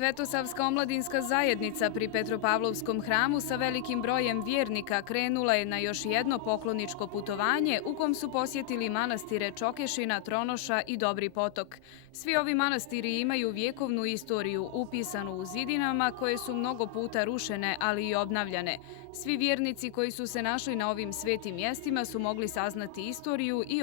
Svetosavska omladinska zajednica pri Petropavlovskom hramu sa velikim brojem vjernika krenula je na još jedno pokloničko putovanje u kom su posjetili manastire Čokešina, Tronoša i Dobri potok. Svi ovi manastiri imaju vjekovnu istoriju upisanu u zidinama koje su mnogo puta rušene, ali i obnavljane. Svi vjernici koji su se našli na ovim svetim mjestima su mogli saznati istoriju i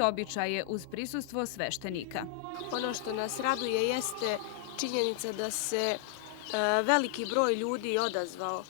običaje uz prisustvo sveštenika. Ono što nas raduje jeste činjenica da se veliki broj ljudi odazvao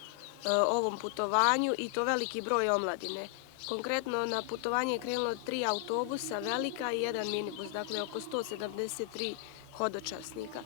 ovom putovanju i to veliki broj omladine. Konkretno na putovanje je krenulo 3 autobusa velika i 1 minibus, dakle oko 173 hodočasnika.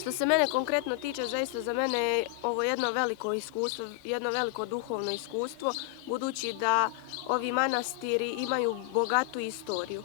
Što se mene konkretno tiče, zaista za mene je ovo jedno veliko iskustvo, jedno veliko duhovno iskustvo, budući da ovi manastiri imaju bogatu istoriju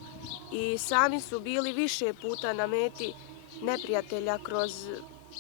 i sami su bili više puta na meti neprijatelja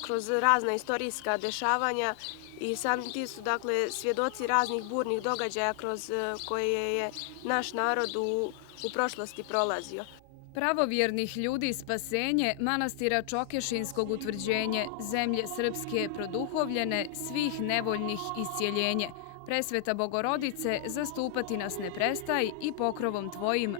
kroz razna istorijska dešavanja i sami ti su dakle svjedoci raznih burnih događaja kroz koje je naš narod u prošlosti prolazio. Pravovjernih ljudi spasenje, manastira Čokešinskog utvrđenje, zemlje srpske produhovljene, svih nevoljnih iscijeljenje. Presveta Bogorodice, zastupati nas ne prestaj i pokrovom Tvojim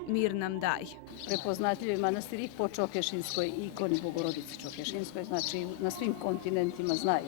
mir nam daj. Prepoznatljivi manastir po Čokešinskoj ikoni Bogorodici Čokešinskoj, znači na svim kontinentima znaju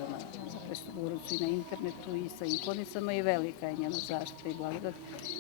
za Presvetu Bogorodicu i na internetu i sa ikonicama i velika je njena zaštita i blagodat.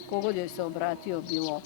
Kogod joj se obratio, bilo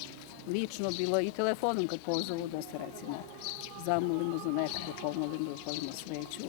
lično, bilo i telefonom kad pozovu da se recimo zamolimo za nekoga, pomolimo, upalimo sveću,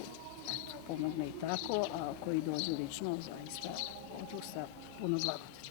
eto, pomogne i tako, a koji dođu lično, zaista odu sa puno blagodati.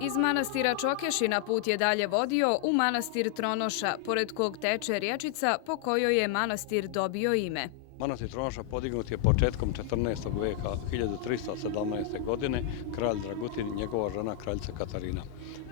Iz manastira Čokešina put je dalje vodio u manastir Tronoša, pored kog teče rječica po kojoj je manastir dobio ime. Manastir Tronoša podignut je početkom 14. veka 1317. godine kralj Dragutin i njegova žena kraljica Katarina.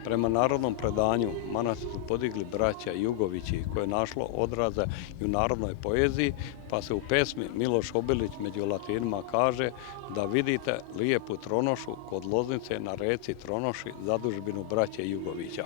Prema narodnom predanju manastir su podigli braća Jugovići koje je našlo odraza i u narodnoj poeziji, pa se u pesmi Miloš Obilić među Latinima kaže da vidite lijepu Tronošu kod Loznice na reci Tronoši zadužbinu braće Jugovića.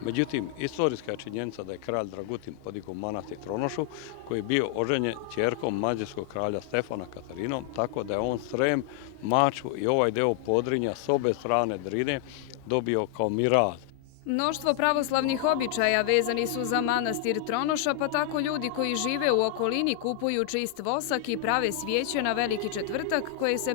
Međutim, istorijska je činjenica da je kralj Dragutin podigao manastir Tronošu koji je bio oženjen ćerkom mađarskog kralja Stefana Katarinom, tako da je on Srem, Mačvu i ovaj deo Podrinja s obe strane Drine dobio kao mirad. Mnoštvo pravoslavnih običaja vezani su za manastir Tronoša, pa tako ljudi koji žive u okolini kupuju čist vosak i prave svijeće na Veliki četvrtak koje se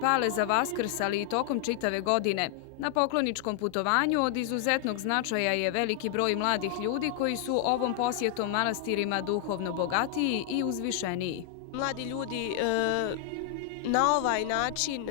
pale za Vaskrs, ali i tokom čitave godine. Na pokloničkom putovanju od izuzetnog značaja je veliki broj mladih ljudi koji su ovom posjetom manastirima duhovno bogatiji i uzvišeniji. Mladi ljudi na ovaj način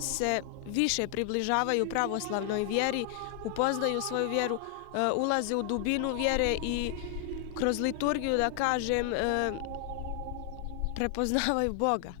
se više približavaju pravoslavnoj vjeri, upoznaju svoju vjeru, ulaze u dubinu vjere i kroz liturgiju, da kažem, prepoznavaju Boga.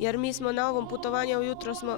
Jer mi smo na ovom putovanju ujutro smo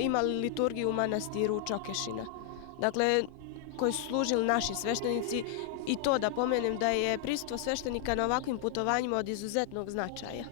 imali liturgiju u manastiru Čokešina, dakle, koji su služili naši sveštenici i to da pomenem da je prisustvo sveštenika na ovakvim putovanjima od izuzetnog značaja.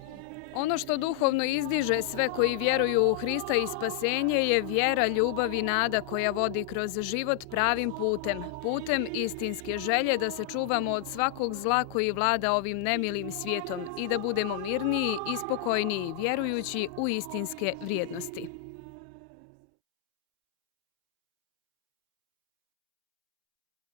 Ono što duhovno izdiže sve koji vjeruju u Hrista i spasenje je vjera, ljubav i nada koja vodi kroz život pravim putem. Putem istinske želje da se čuvamo od svakog zla koji vlada ovim nemilim svijetom i da budemo mirniji i spokojniji vjerujući u istinske vrijednosti.